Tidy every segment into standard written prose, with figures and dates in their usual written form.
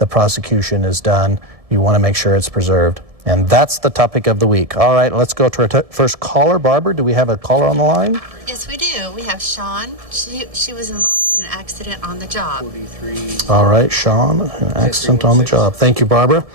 the prosecution is done. You want to make sure it's preserved. And that's the topic of the week. All right, let's go to our first caller. Barbara, do we have a caller on the line? Yes, we do. We have Shawn. She was involved in an accident on the job. 43. All right, Shawn, an accident on the job. Thank you, Barbara.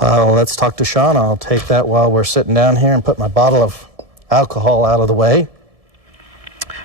Let's talk to Shawn. I'll take that while we're sitting down here and put my bottle of alcohol out of the way.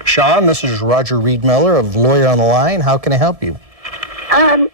Shawn, this is Roger Reed Miller of Lawyer on the Line. How can I help you?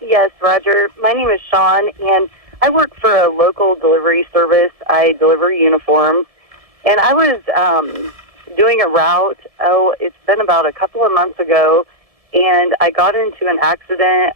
Yes, Roger. My name is Shawn, and I work for a local delivery service. I deliver uniforms, and I was doing a route. It's been about a couple of months ago, and I got into an accident.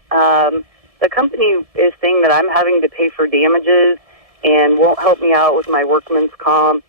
The company is saying that I'm having to pay for damages and won't help me out with my workman's comp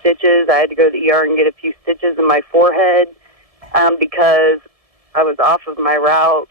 stitches. I had to go to the ER and get a few stitches in my forehead because I was off of my route.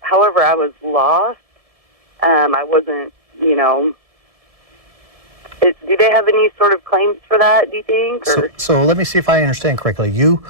However, I was lost. I wasn't, do they have any sort of claims for that, do you think? So let me see if I understand correctly. You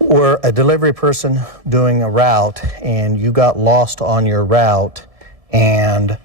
were a delivery person doing a route, and you got lost on your route, and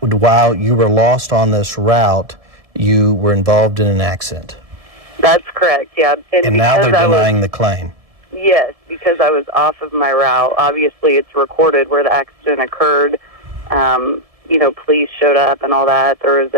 while you were lost on this route, you were involved in an accident. That's correct, yeah. And now they're denying the claim. Yes, because I was off of my route. Obviously, it's recorded where the accident occurred. Police showed up and all that. There was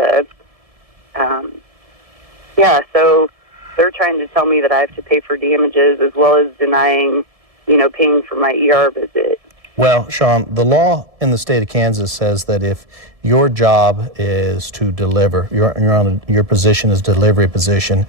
so they're trying to tell me that I have to pay for damages as well as denying, paying for my ER visit. Well, Shawn, the law in the state of Kansas says that if your job is to deliver, your position is delivery position,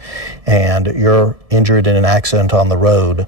and you're injured in an accident on the road,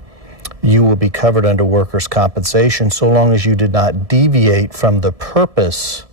you will be covered under workers' compensation so long as you did not deviate from the purpose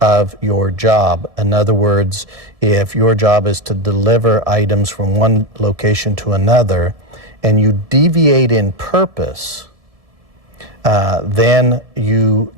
of your job. In other words, if your job is to deliver items from one location to another and you deviate in purpose, then you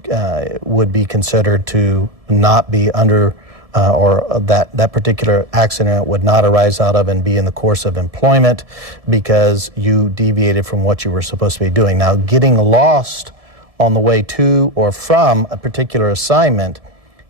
would be considered to not be under, or that particular accident would not arise out of and be in the course of employment because you deviated from what you were supposed to be doing. Now, getting lost on the way to or from a particular assignment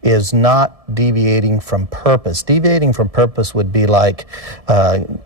is not deviating from purpose. Deviating from purpose would be like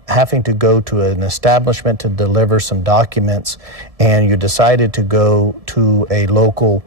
having to go to an establishment to deliver some documents, and you decided to go to a local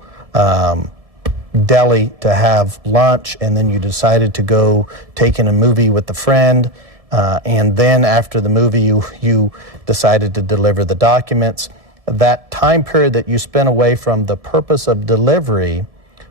deli to have lunch, and then you decided to go take in a movie with a friend, and then after the movie you decided to deliver the documents. That time period that you spent away from the purpose of delivery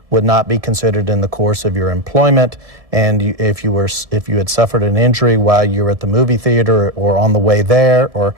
would not be considered in the course of your employment, and if you had suffered an injury while you were at the movie theater or on the way there or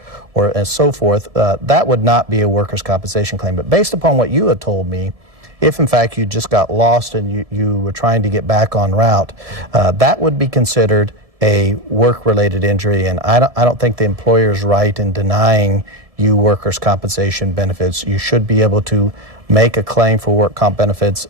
and so forth, that would not be a workers' compensation claim. But based upon what you had told me, if in fact you just got lost and you were trying to get back en route, that would be considered a work-related injury, and I don't think the employer's right in denying you workers' compensation benefits. You should be able to make a claim for work comp benefits,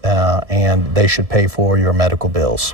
and they should pay for your medical bills.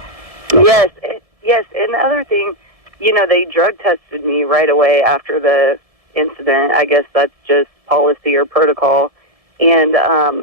Okay. Yes, and the other thing, they drug tested me right away after the incident. I guess that's just policy or protocol, and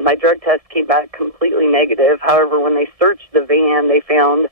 my drug test came back completely negative. However, when they searched the van, they found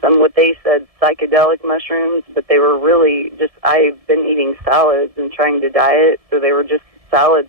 some, what they said, psychedelic mushrooms, but they were really just, I've been eating salads and trying to diet, so they were just salads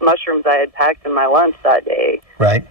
mushrooms I had packed in my lunch that day. Right.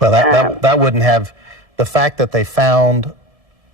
Well, that wouldn't have, the fact that they found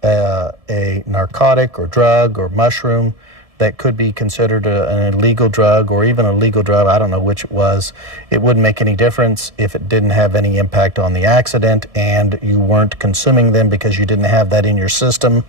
a narcotic or drug or mushroom that could be considered an illegal drug or even a legal drug, I don't know which it was, it wouldn't make any difference if it didn't have any impact on the accident and you weren't consuming them because you didn't have that in your system.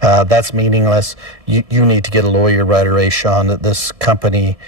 That's meaningless. You need to get a lawyer right away, Shawn, that this company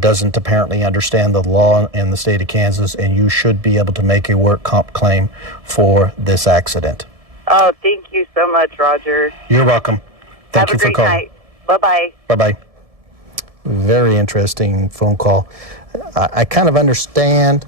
doesn't apparently understand the law in the state of Kansas, and you should be able to make a work comp claim for this accident. Oh, thank you so much, Roger. You're welcome. Thank you for calling. Have a great night. Bye-bye. Bye-bye. Very interesting phone call. I kind of understand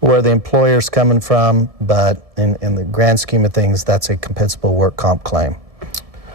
where the employer's coming from, but in the grand scheme of things, that's a compensable work comp claim.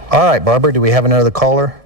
All right, Barbara, do we have another caller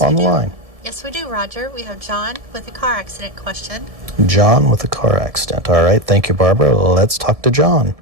on the line? Yes, we do, Roger. We have John with a car accident question. John with a car accident. All right, thank you, Barbara. Let's talk to John.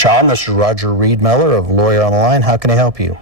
Shawn, this is Roger Reed Miller of Lawyer on the Line. How can I help you?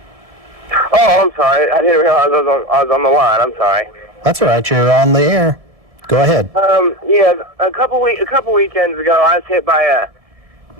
Oh, I'm sorry. I didn't realize I was on the line. I'm sorry. That's all right. You're on the air. Go ahead. Yeah, a couple weekends ago, I was hit by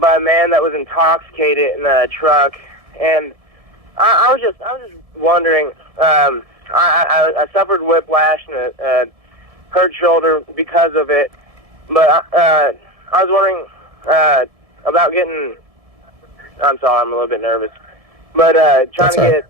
a man that was intoxicated in a truck, and I was just wondering. I suffered whiplash and a hurt shoulder because of it, but I was wondering about getting. I'm sorry, I'm a little bit nervous, but trying to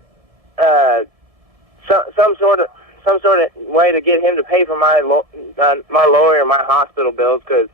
get some sort of way to get him to pay for my lawyer, my hospital bills, because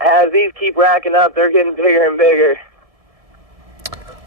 as these keep racking up, they're getting bigger and bigger.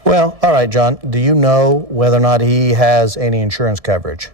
Well, all right, John. Do you know whether or not he has any insurance coverage?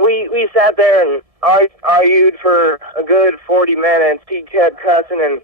We sat there and argued for a good 40 minutes. He kept cussing and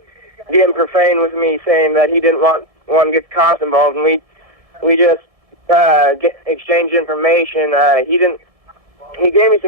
getting profane with me, saying that he didn't want to get the cops involved, and we just exchanged information. He gave me his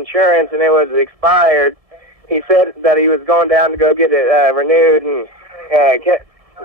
insurance, and it was expired. He said that he was going down to go get it renewed, and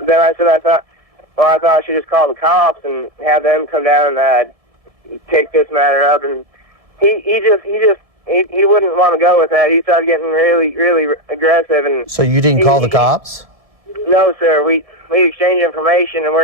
then I thought I should just call the cops and have them come down and take this matter up. And he wouldn't want to go with that. He started getting really, really aggressive. And so you didn't call the cops? No, sir. We exchanged information, and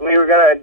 we were gonna.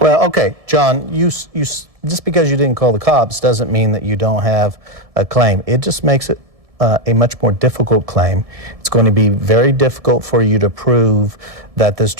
Well, okay, John, you just because you didn't call the cops doesn't mean that you don't have a claim. It just makes it a much more difficult claim. It's going to be very difficult for you to prove that this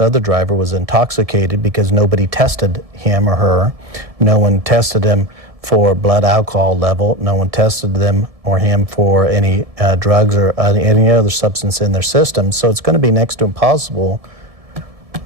other driver was intoxicated because nobody tested him or her. No one tested him for blood alcohol level. No one tested them or him for any drugs or any other substance in their system. So it's going to be next to impossible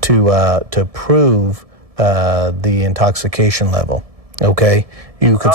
to prove the intoxication level. Okay, you could.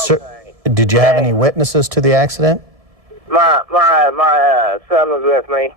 Did you have any witnesses to the accident? My son was with me.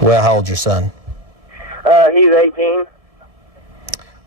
Well, how old's your son? He's 18.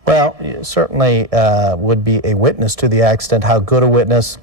Well, you certainly would be a witness to the accident. How good a witness?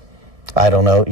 I don't know.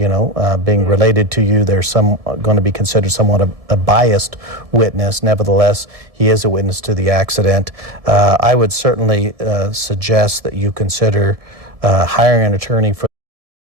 Being related to you, there's going to be considered somewhat a biased witness. Nevertheless, he is a witness to the accident. I would certainly suggest that you consider hiring an attorney for